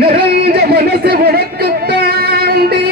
நிறைஞ்ச மனசு உனக்கு தாண்டி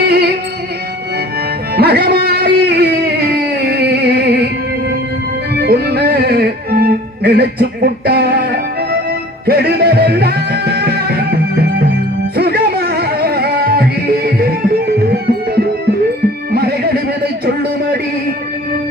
மகமாயி உன்னை நினைச்சு புட்டா கெடுதலெல்லாம் சுகமாகி மறைகடுவதை சொல்லுமடி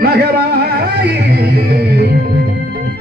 மகமாயி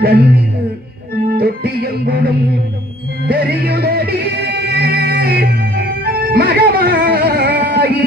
கண்ணில் தொட்டியங்குடும் தெரியுதடி மகமாயி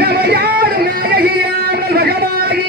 நமையாடும் நாயகியாமல் மகமாயி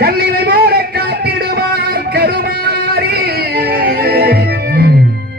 கண்ணினை போல காத்திடுவார் கருமாறி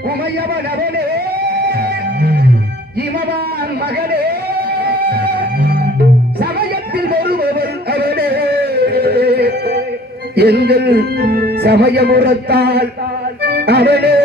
உமையவன் அவனே இமவான் மகனே சமயத்தில் வருபவள் அவனே எங்கள் சமயமுறத்தால் அவனே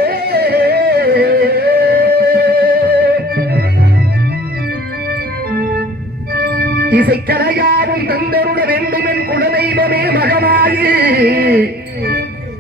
இசைக்கலையாவும் தந்தருட வேண்டும் என் குலதெய்வமே மகமாயி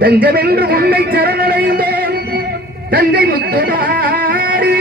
தஞ்சமென்று உன்னை சரணடைந்தோம் தந்தை முத்துமாரி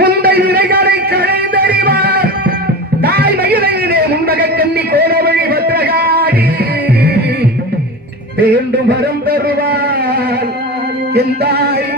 முந்தை நிலைகளை களைந்தறிவார் தாய் மகிழையிலே முன்பக கண்ணி கோலவழி பத்திரகாடி வேண்டும் வரம் தருவார் எந்தாய்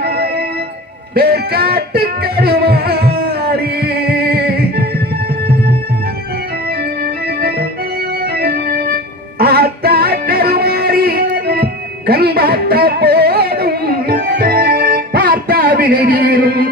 வேர்காட்டு கருவாரி ஆத்தா கருவாரி கண் பார்த்தா போதும் பார்த்தா வினைவீரும்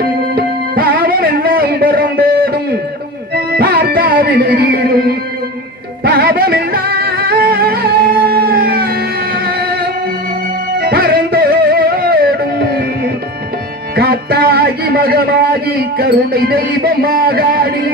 பாவம் எல்லாம் பிறந்தோடும் பார்த்தா வினைவீரும் பாவம் எல்லாம் காத்தாகி மகமாகி கருணை தெய்வமாகாடி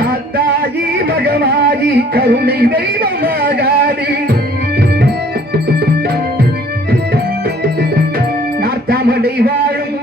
காத்தாகி மகமாகி கருணை தெய்வமாகாடி நார்த்தாமடை வாழும்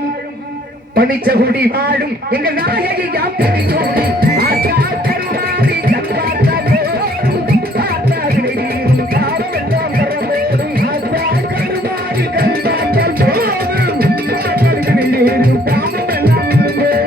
பனிச்சகுடி வாழும் எங்கள் நாயகி யாத்திரை சோடி ஆத்தா கருமாரி கண்பார்த்தா போரும் காத்தா வினைவீரும் காவம் எல்லாம் பரமோடும் ஆத்தா கருமாரி கண்பார்த்தா போரும் காத்தா வினைவீரும் காவம் எல்லாம் பரமோடும்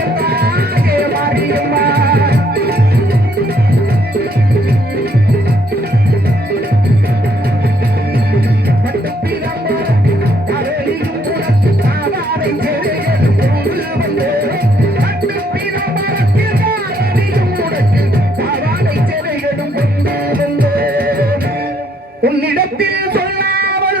உன்னிடத்தில் சொல்லாமல்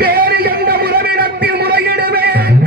வேறு எந்த உறவிடத்தில் முறையிடுவேன்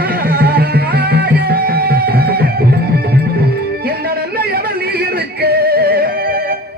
என்ன நல்ல எவன் நீ இருக்க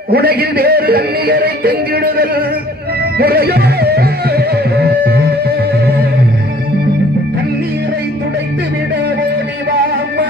உலகில் வேறு அந்நியரை கெங்கிடுதல் முறையோ கண்ணீரை துடைத்து விட ஓடிவாமா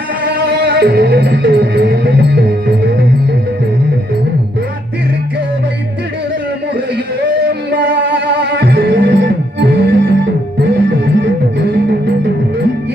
காத்திருக்க வைத்திடுதல் முறையோம்மா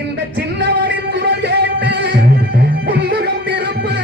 இந்த சின்னவனின் குரல் கேட்டு உன்முகம் திருப்பு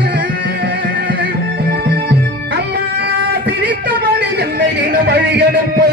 அம்மா திரித்தவனின் என்னை தினம் வழியனுப்பு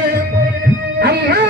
அம்மா